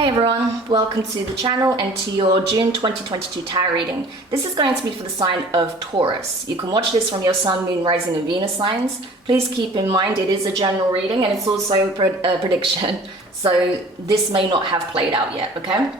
Hey everyone, welcome to the channel and to your June 2022 tarot reading. This is going to be for the sign of Taurus. You can watch this from your Sun, Moon, Rising and Venus signs. Please keep in mind it is a general reading and it's also a prediction. So this may not have played out yet, okay?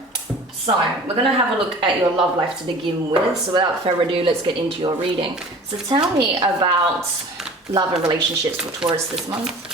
So we're going to have a look at your love life to begin with. So without further ado, let's get into your reading. So tell me about love and relationships for Taurus this month.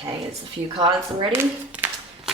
Okay, it's a few cards already.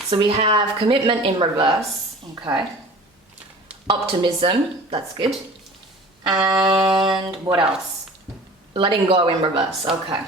So we have commitment in reverse, okay. Optimism, that's good. And what else? Letting go in reverse, okay.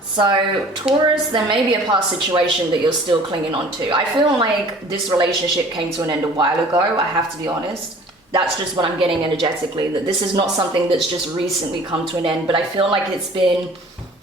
So Taurus, there may be a past situation that you're still clinging on to. I feel like this relationship came to an end a while ago, I have to be honest. That's just what I'm getting energetically, that this is not something that's just recently come to an end, but I feel like it's been,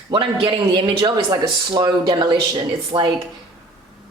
what I'm getting the image of is like a slow demolition. It's like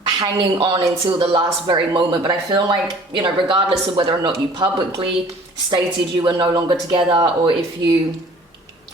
hanging on until the last very moment. But I feel like, you know, regardless of whether or not you publicly stated you were no longer together, or if you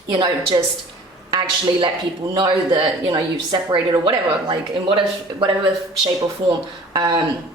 know, just actually let people know that, you know, you've separated or whatever, like in whatever shape or form,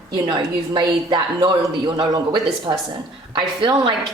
you know, you've made that known that you're no longer with this person. I feel like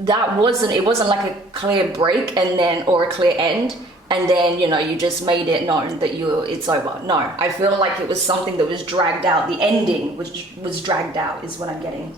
that it wasn't like a clear break and then, or a clear end, and then, you know, you just made it known that it's over. No, I feel like it was something that was dragged out. The ending was dragged out is what I'm getting.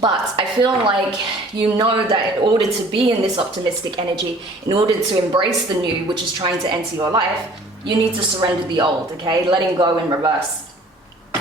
But I feel like you know that in order to be in this optimistic energy, in order to embrace the new, which is trying to enter your life, you need to surrender the old, okay? Letting go in reverse.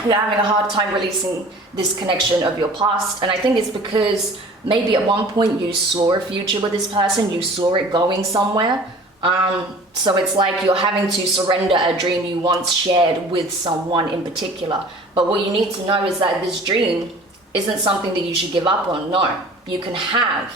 You're having a hard time releasing this connection of your past, and I think it's because maybe at one point you saw a future with this person, you saw it going somewhere. So it's like you're having to surrender a dream you once shared with someone in particular. But what you need to know is that this dream isn't something that you should give up on. No, you can have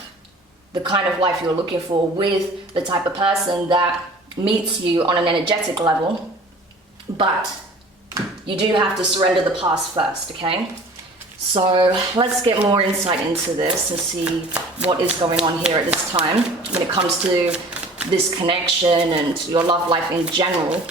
the kind of life you're looking for with the type of person that meets you on an energetic level, but you do have to surrender the past first, okay? So let's get more insight into this and see what is going on here at this time when it comes to this connection and your love life in general.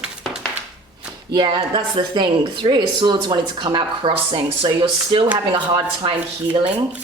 Yeah, that's the thing. The Three of Swords wanted to come out crossing, so you're still having a hard time healing.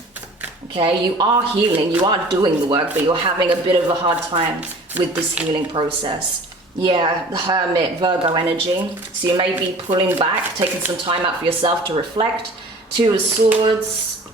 Okay, you are healing, you are doing the work, but you're having a bit of a hard time with this healing process. Yeah, the Hermit, Virgo energy. So you may be pulling back, taking some time out for yourself to reflect. Two of Swords,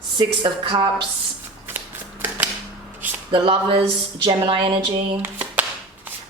Six of Cups, the Lovers, Gemini energy,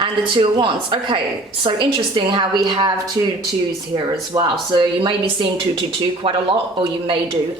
and the Two of Wands. Okay, so interesting how we have two twos here as well. So you may be seeing 222 quite a lot, or you may do,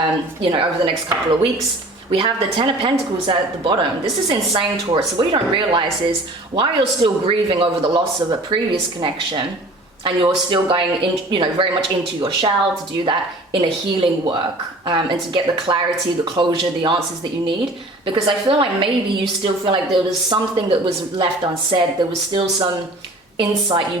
you know, over the next couple of weeks. We have the Ten of Pentacles at the bottom. This is insane, Taurus. So what you don't realize is while you're still grieving over the loss of a previous connection, and you're still going in, you know, very much into your shell to do that in a healing work, and to get the clarity, the closure, the answers that you need. Because I feel like maybe you still feel like there was something that was left unsaid. There was still some insight you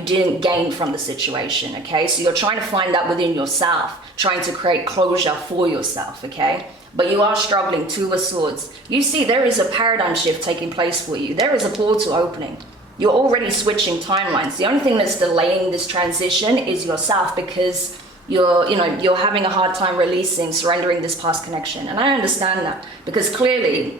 didn't gain from the situation, okay? So you're trying to find that within yourself, trying to create closure for yourself, okay? But you are struggling. Two of Swords. You see, there is a paradigm shift taking place for you. There is a portal opening. You're already switching timelines. The only thing that's delaying this transition is yourself, because you're having a hard time releasing, surrendering this past connection. And I understand that, because clearly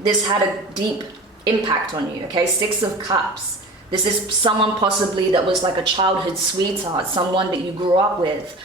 this had a deep impact on you, okay? Six of Cups. This is someone possibly that was like a childhood sweetheart, someone that you grew up with,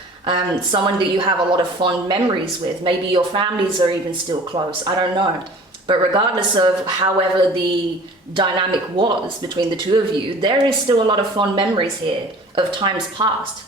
someone that you have a lot of fond memories with. Maybe your families are even still close, I don't know. But regardless of however the dynamic was between the two of you, there is still a lot of fond memories here of times past.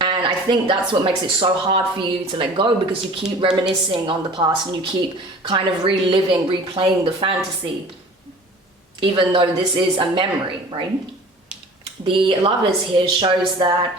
And I think that's what makes it so hard for you to let go, because you keep reminiscing on the past and you keep kind of reliving, replaying the fantasy, even though this is a memory, right? The Lovers here shows that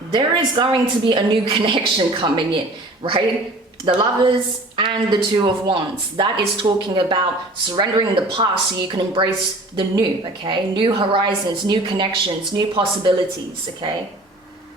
there is going to be a new connection coming in, right? The Lovers and the Two of Wands. That is talking about surrendering the past so you can embrace the new, okay? New horizons, new connections, new possibilities, okay?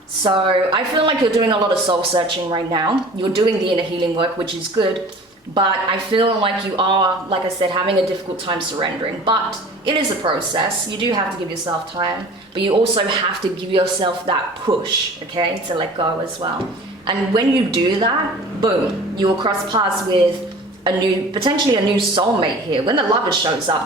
So I feel like you're doing a lot of soul searching right now. You're doing the inner healing work, which is good. but I feel like you are, like I said, having a difficult time surrendering. But it is a process. You do have to give yourself time, but you also have to give yourself that push, okay, to let go as well. And when you do that, boom, you will cross paths with potentially a new soulmate here. When the lover shows up,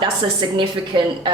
that's a significant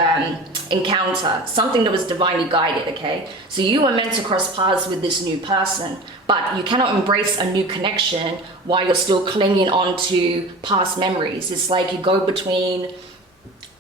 encounter, something that was divinely guided, okay? So you were meant to cross paths with this new person, but you cannot embrace a new connection while you're still clinging on to past memories. It's like you go between,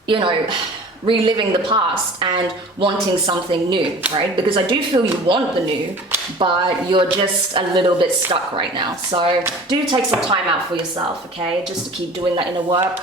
you know, reliving the past and wanting something new, right? Because I do feel you want the new, but you're just a little bit stuck right now. So do take some time out for yourself, okay? Just to keep doing that inner work.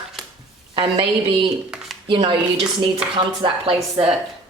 And maybe, you know, you just need to come to that place that,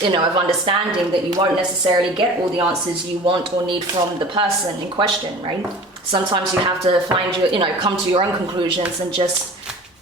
you know, of understanding that you won't necessarily get all the answers you want or need from the person in question, right? Sometimes you have to find your, you know, come to your own conclusions and just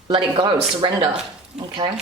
let it go, surrender, okay?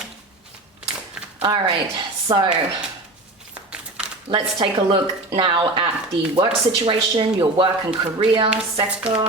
All right, so let's take a look now at the work situation, your work and career sector.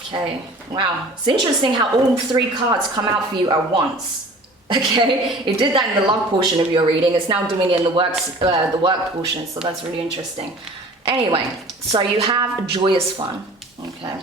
Okay, wow, it's interesting how all three cards come out for you at once. Okay, it did that in the love portion of your reading. It's now doing it in the work portion, so that's really interesting. Anyway, so you have joyous fun. Okay,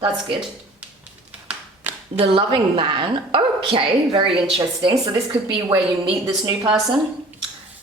that's good. The loving man, okay, very interesting. So this could be where you meet this new person.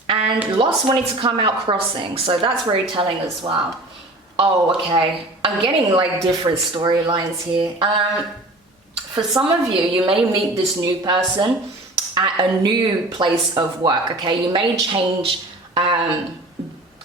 And loss wanting to come out crossing, so that's very telling as well. Oh, okay, I'm getting like different storylines here. For some of you, you may meet this new person at a new place of work, okay? You may change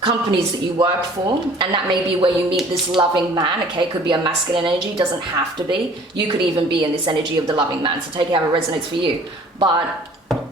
companies that you work for, and that may be where you meet this loving man, okay? It could be a masculine energy, doesn't have to be. You could even be in this energy of the loving man, so take it how it resonates for you. But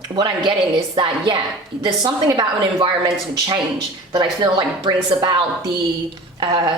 what I'm getting is that, yeah, there's something about an environmental change that I feel like brings about the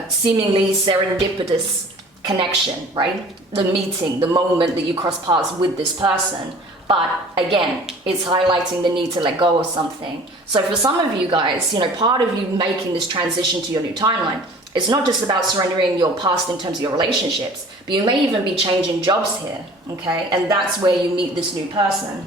seemingly serendipitous connection, right? The meeting, the moment that you cross paths with this person. But again, it's highlighting the need to let go of something. So for some of you guys, you know, part of you making this transition to your new timeline, it's not just about surrendering your past in terms of your relationships, but you may even be changing jobs here, okay? And that's where you meet this new person.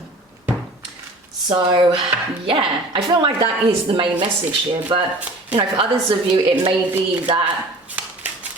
So yeah, I feel like that is the main message here. But, you know, for others of you, it may be that,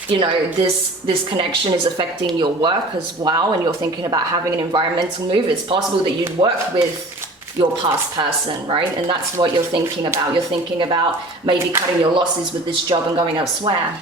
you know, this connection is affecting your work as well, and you're thinking about having an environmental move. It's possible that you'd work with your past person, right? And that's what you're thinking about. You're thinking about maybe cutting your losses with this job and going elsewhere.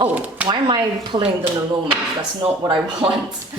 Oh, why am I pulling the Lenormand? That's not what I want.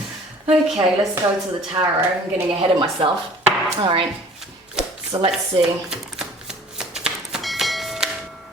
Okay, let's go to the tarot. I'm getting ahead of myself. All right, so let's see.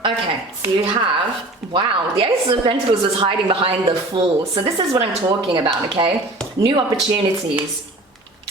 Okay, so you have, wow, the Ace of Pentacles is hiding behind the Fool. So this is what I'm talking about, okay? New opportunities.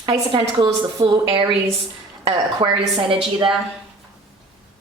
Ace of Pentacles, the Fool, Aries, Aquarius energy there.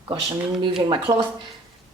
Gosh, I'm moving my cloth.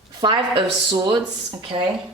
Five of Swords, okay?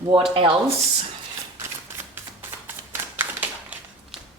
What else?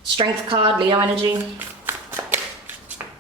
Strength card, Leo energy.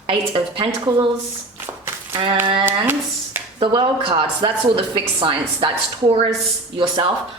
Eight of Pentacles. And the World card, so that's all the fixed signs. That's Taurus, yourself,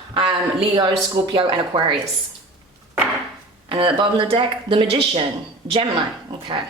Leo, Scorpio, and Aquarius. And at the bottom of the deck, the Magician, Gemini, okay.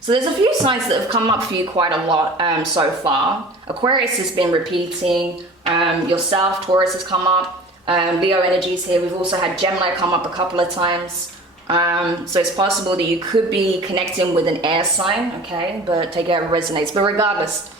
So there's a few signs that have come up for you quite a lot so far. Aquarius has been repeating, yourself, Taurus has come up, Leo energies here. We've also had Gemini come up a couple of times. So it's possible that you could be connecting with an air sign, okay, but take it how it resonates. But regardless,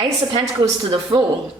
Ace of Pentacles to the Fool.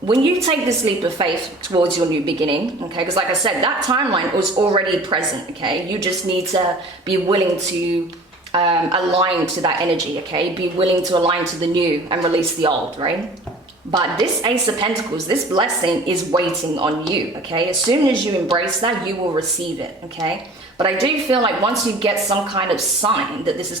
When you take this leap of faith towards your new beginning, okay, because like I said, that timeline was already present, okay? You just need to be willing to align to that energy, okay? Be willing to align to the new and release the old, right? But this Ace of Pentacles, this blessing is waiting on you, okay? As soon as you embrace that, you will receive it, okay? But I do feel like once you get some kind of sign that this is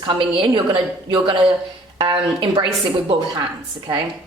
coming in, you're gonna embrace it with both hands, okay?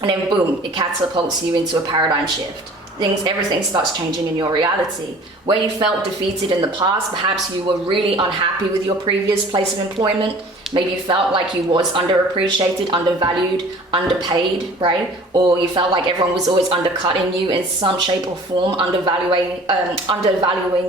And then boom, it catapults you into a paradigm shift. everything starts changing in your reality. Where you felt defeated in the past, perhaps you were really unhappy with your previous place of employment. Maybe you felt like you was underappreciated, undervalued, underpaid, right? Or you felt like everyone was always undercutting you in some shape or form, undervaluing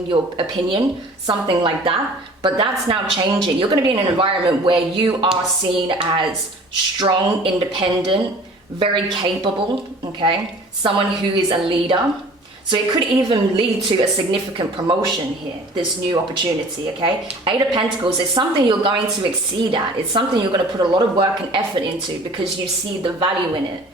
your opinion, something like that. But that's now changing. You're going to be in an environment where you are seen as strong, independent, very capable, okay? Someone who is a leader. So it could even lead to a significant promotion here, this new opportunity, okay? Eight of Pentacles is something you're going to exceed at. It's something you're going to put a lot of work and effort into because you see the value in it,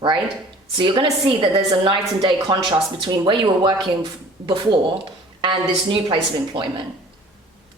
right? So you're going to see that there's a night and day contrast between where you were working before and this new place of employment.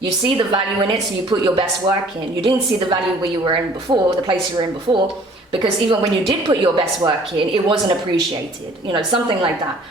You see the value in it, so you put your best work in. You didn't see the value where you were in before, the place you were in before, because even when you did put your best work in, it wasn't appreciated, you know, something like that.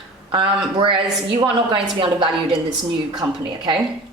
Whereas you are not going to be undervalued in this new company, okay?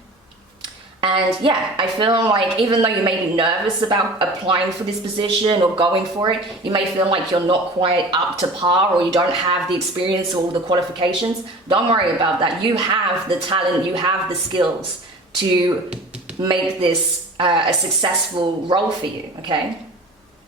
And yeah, I feel like even though you may be nervous about applying for this position or going for it, you may feel like you're not quite up to par or you don't have the experience or the qualifications. Don't worry about that. You have the talent, you have the skills to make this a successful role for you, okay?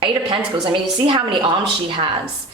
Eight of Pentacles, I mean, you see how many arms she has.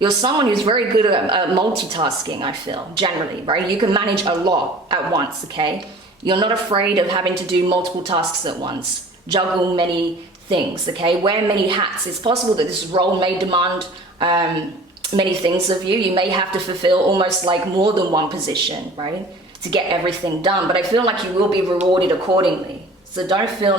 You're someone who's very good at multitasking, I feel, generally, right? You can manage a lot at once, okay? You're not afraid of having to do multiple tasks at once, juggle many things, okay? Wear many hats. It's possible that this role may demand many things of you. You may have to fulfill almost like more than one position, right? To get everything done, but I feel like you will be rewarded accordingly. So don't feel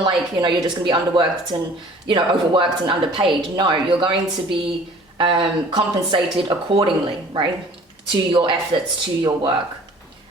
like, you know, you're just gonna be underworked and, you know, overworked and underpaid. No, you're going to be compensated accordingly, right? To your efforts, to your work.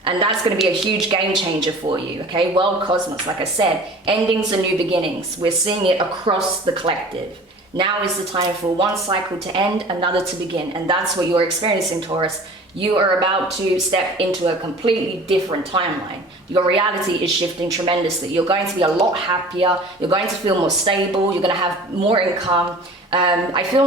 And that's going to be a huge game changer for you, okay? World Cosmos, like I said, endings and new beginnings. We're seeing it across the collective. Now is the time for one cycle to end, another to begin. And that's what you're experiencing, Taurus. You are about to step into a completely different timeline. Your reality is shifting tremendously. You're going to be a lot happier. You're going to feel more stable. You're going to have more income. I feel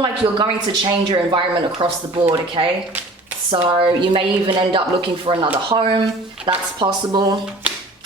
like you're going to change your environment across the board, okay? So you may even end up looking for another home. That's possible,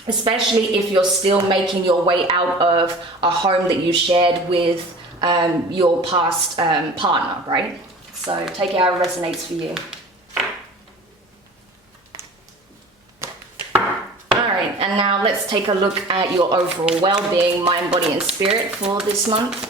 especially if you're still making your way out of a home that you shared with your past partner, right? So take it how it resonates for you. Alright, and now let's take a look at your overall well-being, mind, body, and spirit for this month.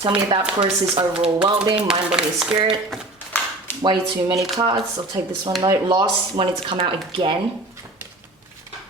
Tell me about Taurus's overall well-being, mind, body, and spirit. Way too many cards. I'll take this one though. Loss, wanting to come out again.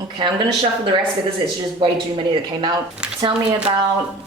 Okay, I'm going to shuffle the rest because it's just way too many that came out. Tell me about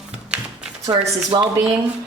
Taurus's well-being.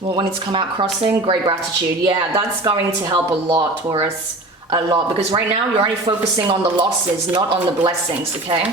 Wanting to come out crossing. Great gratitude. Yeah, that's going to help a lot, Taurus. A lot. Because right now you're only focusing on the losses, not on the blessings, okay?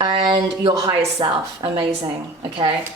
And your higher self. Amazing, okay?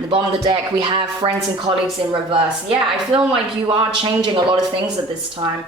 The bottom of the deck, we have friends and colleagues in reverse. Yeah, I feel like you are changing a lot of things at this time.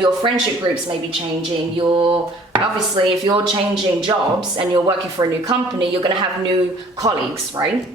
Your friendship groups may be changing. Obviously, if you're changing jobs and you're working for a new company, you're going to have new colleagues, right?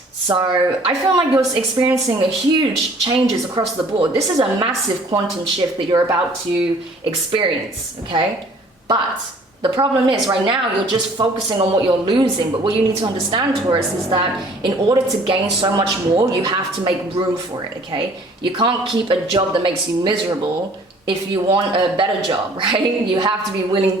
So I feel like you're experiencing a huge changes across the board. This is a massive quantum shift that you're about to experience, okay? But the problem is right now you're just focusing on what you're losing, but what you need to understand, Taurus, is that in order to gain so much more, you have to make room for it, okay? You can't keep a job that makes you miserable if you want a better job, right? You have to be willing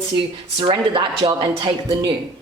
to surrender that job and take the new.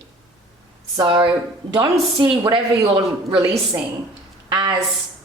So don't see whatever you're releasing as,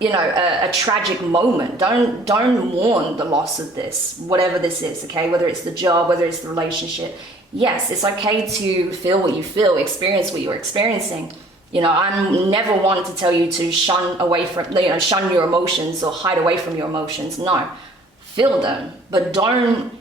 you know, a tragic moment. Don't mourn the loss of this, whatever this is, okay? Whether it's the job, whether it's the relationship. Yes, it's okay to feel what you feel, experience what you're experiencing. You know, I'm never one to tell you to shun your emotions or hide away from your emotions. No, feel them, but don't,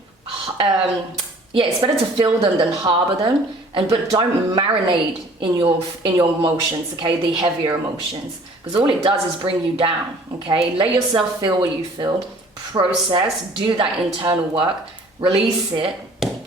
it's better to feel them than harbor them. But don't marinate in your emotions, okay? The heavier emotions, because all it does is bring you down, okay? Let yourself feel what you feel, process, do that internal work, release it,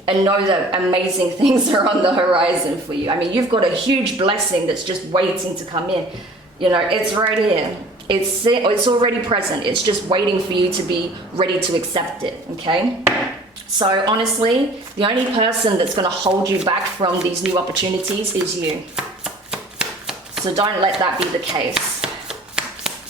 and know that amazing things are on the horizon for you. I mean, you've got a huge blessing that's just waiting to come in. You know, it's right here. It's already present. It's just waiting for you to be ready to accept it, okay? So honestly, the only person that's going to hold you back from these new opportunities is you. So don't let that be the case.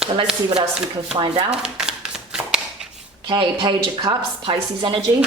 So let's see what else we can find out. Okay, Page of Cups, Pisces energy.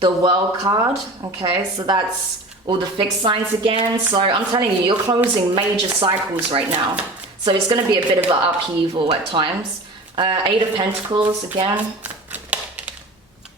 The World card, okay, so that's all the fixed signs again. So I'm telling you, you're closing major cycles right now. So it's going to be a bit of an upheaval at times. Eight of Pentacles again.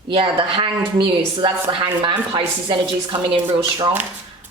Yeah, the Hanged Muse, so that's the Hanged Man. Pisces energy is coming in real strong.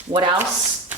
What else?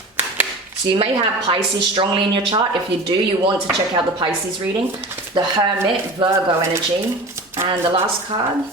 So you may have Pisces strongly in your chart. If you do, you want to check out the Pisces reading. The Hermit, Virgo energy. And the last card.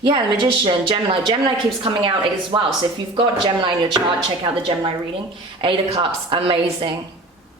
Yeah, the Magician, Gemini. Gemini keeps coming out as well. So if you've got Gemini in your chart, check out the Gemini reading. Eight of Cups, amazing.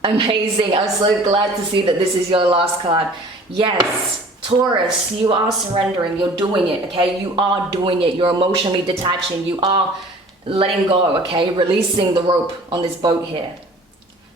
Amazing. I'm so glad to see that this is your last card. Yes, Taurus, you are surrendering. You're doing it, okay? You are doing it. You're emotionally detaching. You are letting go, okay? Releasing the rope on this boat here.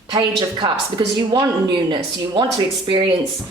Page of Cups, because you want newness. You want to experience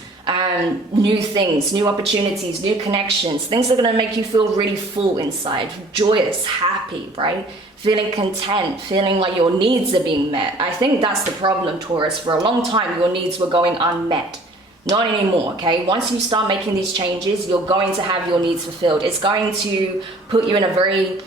new things, new opportunities, new connections, things that are going to make you feel really full inside, joyous, happy, right? Feeling content, feeling like your needs are being met. I think that's the problem, Taurus. For a long time, your needs were going unmet. Not anymore, okay? Once you start making these changes, you're going to have your needs fulfilled. It's going to put you in a very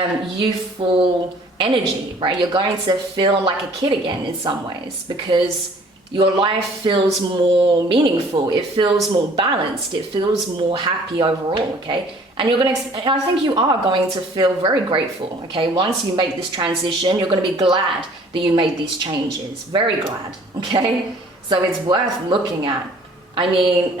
youthful energy, right? You're going to feel like a kid again in some ways because your life feels more meaningful. It feels more balanced. It feels more happy overall, okay? And I think you are going to feel very grateful, okay? Once you make this transition, you're going to be glad that you made these changes. Very glad, okay? So it's worth looking at. I mean,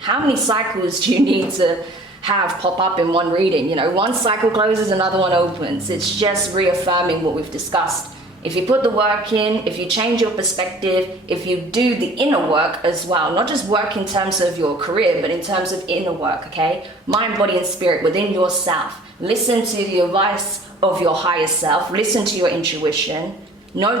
how many cycles do you need to have pop up in one reading? You know, one cycle closes, another one opens. It's just reaffirming what we've discussed. If you put the work in, if you change your perspective, if you do the inner work as well, not just work in terms of your career, but in terms of inner work, okay? Mind, body, and spirit within yourself. Listen to the advice of your higher self. Listen to your intuition. Know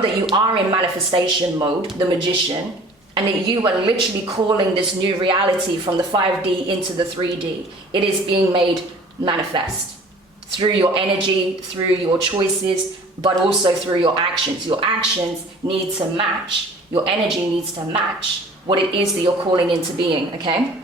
that you are in manifestation mode, the Magician, and that you are literally calling this new reality from the 5D into the 3D. It is being made manifest through your energy, through your choices, but also through your actions. Your actions need to match, your energy needs to match what it is that you're calling into being, okay?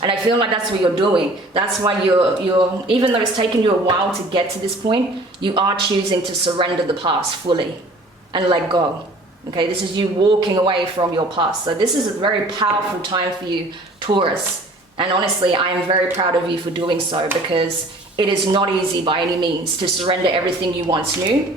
And I feel like that's what you're doing. That's why you're even though it's taken you a while to get to this point, you are choosing to surrender the past fully and let go. Okay, this is you walking away from your past. So this is a very powerful time for you, Taurus. And honestly, I am very proud of you for doing so because it is not easy by any means to surrender everything you once knew,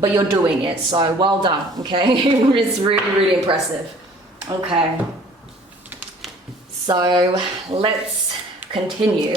but you're doing it. So well done, okay? It's really, really impressive. Okay. So let's continue.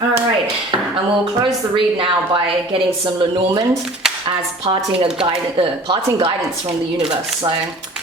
All right, and we'll close the read now by getting some Lenormand as parting guidance from the universe. So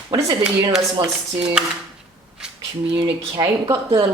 what is it the universe wants to communicate? We've got the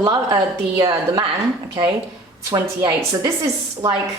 the man, okay, 28. So this is like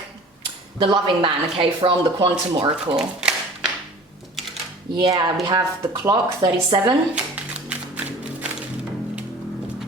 the loving man, okay, from the Quantum Oracle. Yeah, we have the clock, 37.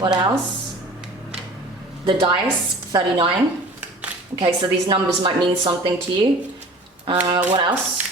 What else? The dice, 39. Okay, so these numbers might mean something to you. What else?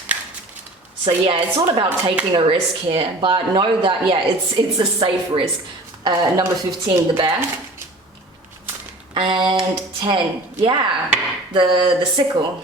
So yeah, it's all about taking a risk here, but know that, yeah, it's a safe risk. Number 15, the bear. And 10, yeah, the sickle.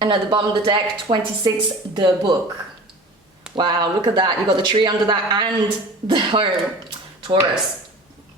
And at the bottom of the deck, 26, the book. Wow, look at that. You've got the tree under that and the home. Taurus,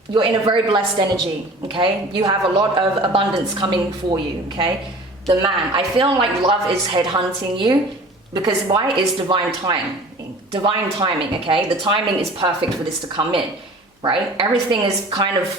you're in a very blessed energy, okay? You have a lot of abundance coming for you, okay? The man, I feel like love is headhunting you because why? Is divine timing. Divine timing, okay? The timing is perfect for this to come in, right? Everything is kind of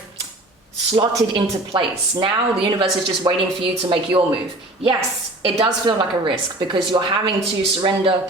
slotted into place. Now the universe is just waiting for you to make your move. Yes, it does feel like a risk because you're having to surrender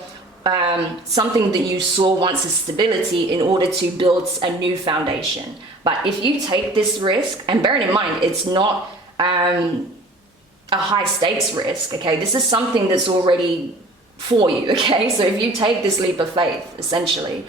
something that you saw once as stability in order to build a new foundation. But if you take this risk, and bearing in mind, it's not a high stakes risk, okay? This is something that's already for you, okay? So if you take this leap of faith, essentially,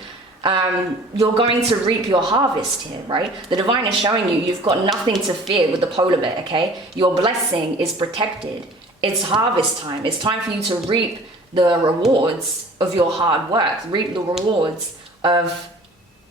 you're going to reap your harvest here, right? The divine is showing you you've got nothing to fear with the polar bear, okay? Your blessing is protected. It's harvest time. It's time for you to reap the rewards of your hard work, reap the rewards of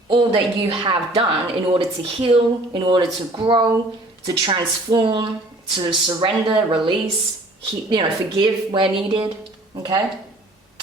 all that you have done in order to heal, in order to grow, to transform, to surrender, release, forgive where needed, okay?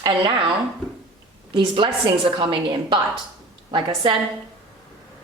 And now, these blessings are coming in, but, like I said,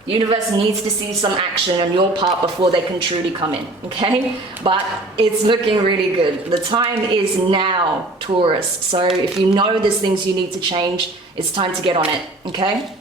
the universe needs to see some action on your part before they can truly come in, okay? But it's looking really good. The time is now, Taurus. So if you know there's things you need to change, it's time to get on it, okay?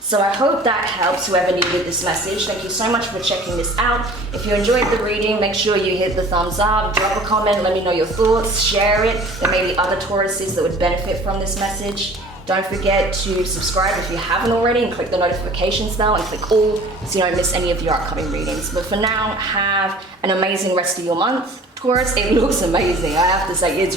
So I hope that helps whoever needed this message. Thank you so much for checking this out. If you enjoyed the reading, make sure you hit the thumbs up, drop a comment, let me know your thoughts, share it. There may be other Tauruses that would benefit from this message. Don't forget to subscribe if you haven't already and click the notifications bell and click all so you don't miss any of your upcoming readings. But for now, have an amazing rest of your month. Taurus, it looks amazing. I have to say, it's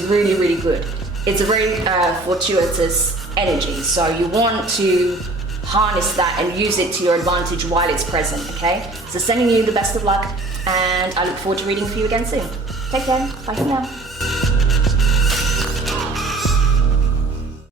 really, really good. It's a very fortuitous energy. So you want to harness that and use it to your advantage while it's present, okay? So sending you the best of luck, and I look forward to reading for you again soon. Take care. Bye for now.